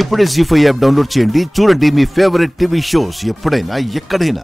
ఇప్పుడే జీ5 app download చేయండి. చూడండి మీ ఫేవరెట్ టీవీ షోస్ ఎప్పుడైనా ఎక్కడైనా.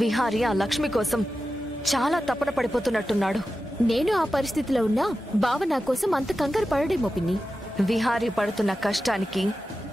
విహారీ ఆ లక్ష్మి కోసం చాలా తపన పడిపోతున్నట్టున్నాడు. నేను ఆ పరిస్థితిలో ఉన్నా బావ నా కోసం అంత కంగారు పడడేమో పిన్ని. విహారీ పడుతున్న కష్టానికి,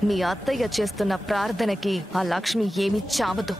మీ అత్తయ్య చేస్తున్న ప్రార్థనకి ఆ లక్ష్మి ఏమీ చావదు,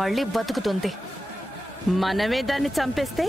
మళ్ళీ బతుకుతుంది. మనమే దాన్ని చంపేస్తే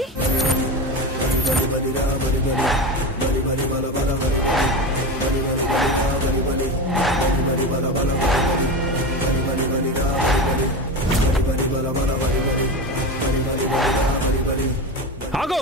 ఆగో!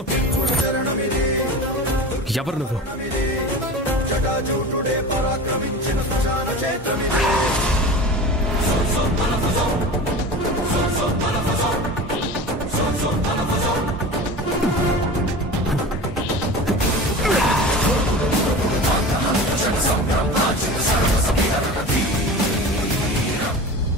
ఎవరు నువ్వు?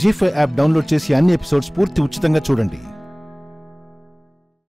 జీ5 యాప్ డౌన్లోడ్ చేసి అన్ని ఎపిసోడ్స్ పూర్తి ఉచితంగా చూడండి.